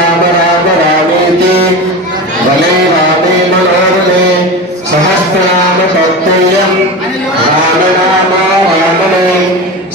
राम राम रामेति वने रामे मनोरमे सहस्रनाम तत्तुल्यं राम नाम रामणे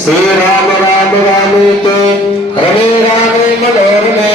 श्रीराम राम रामेति वने रामे मनोरमे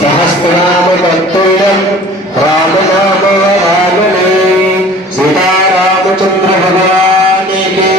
सहस्रनाम तत्तुल्यं राम नाम रामणे सीतारामचंद्र भगवान की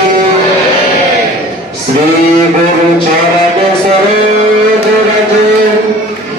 श्री गुरु चरण सरोज रज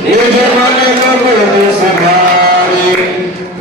निज मन कमल सुधारि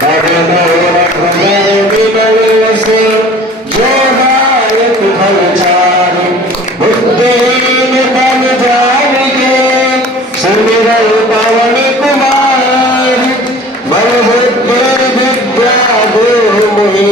भगत हृदय विमल से जो गायक फल चारि बुद्धिहीन तन जानिके सुमिरन पवन कुमार बल बुद्धि विद्या देहु मोहि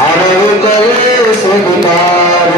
हरहु कलेश विकार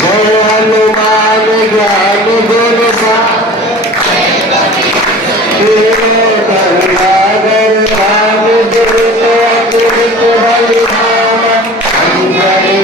जय हनुमान ज्ञान गुण सागर राम दुर्ग अतुलित बलधाम अंजनी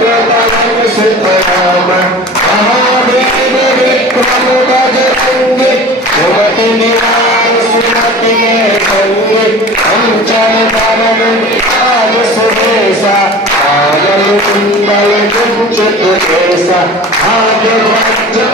पवन सुत राम महादेव विक्रम बजरंगी सुमति निवार सुमति में संगी कंचन वरण विराज सुरेशा कानन कुंडल कुंचित केसा हाथ वज्र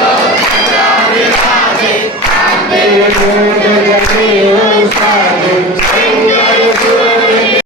विराजे हाथे मूंज जनेऊ साजे सिंगल सूर्य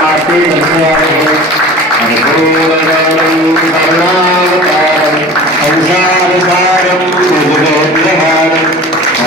आरती दर्शयामि अनुकूलगानं करुणावतारं संसारसारं भुजगोद्यहारं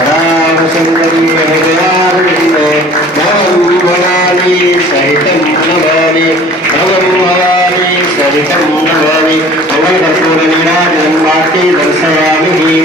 रामचन्द्रं हृदयारविन्दे नमं भवानी सहितं नमामि नमं भवानी सहितं नमामि मंगलकर्पूरनीराजनं मार्ति दर्शयामि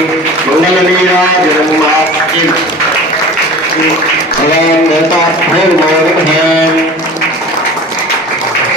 मंगलनीराजनं मार्ति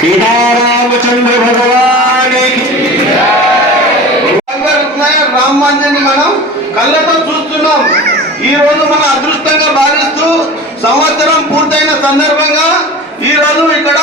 सीतारामचंद्र भगवान రామాంజని మనం కళ్ళతో చూస్తున్నాం. ఈ రోజు మన అదృష్టంగా భావిస్తూ సంవత్సరం పూర్తయిన సందర్భంగా ఈ రోజు ఇక్కడ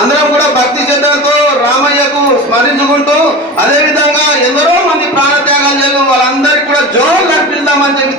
అందరం కూడా భక్తి శ్రద్ధలతో రామయ్యకు స్మరించుకుంటూ అదే విధంగా ఎందరో మంది ప్రాణత్యాగాలు వాళ్ళందరికీ కూడా జోరు కల్పిద్దామని చెప్పి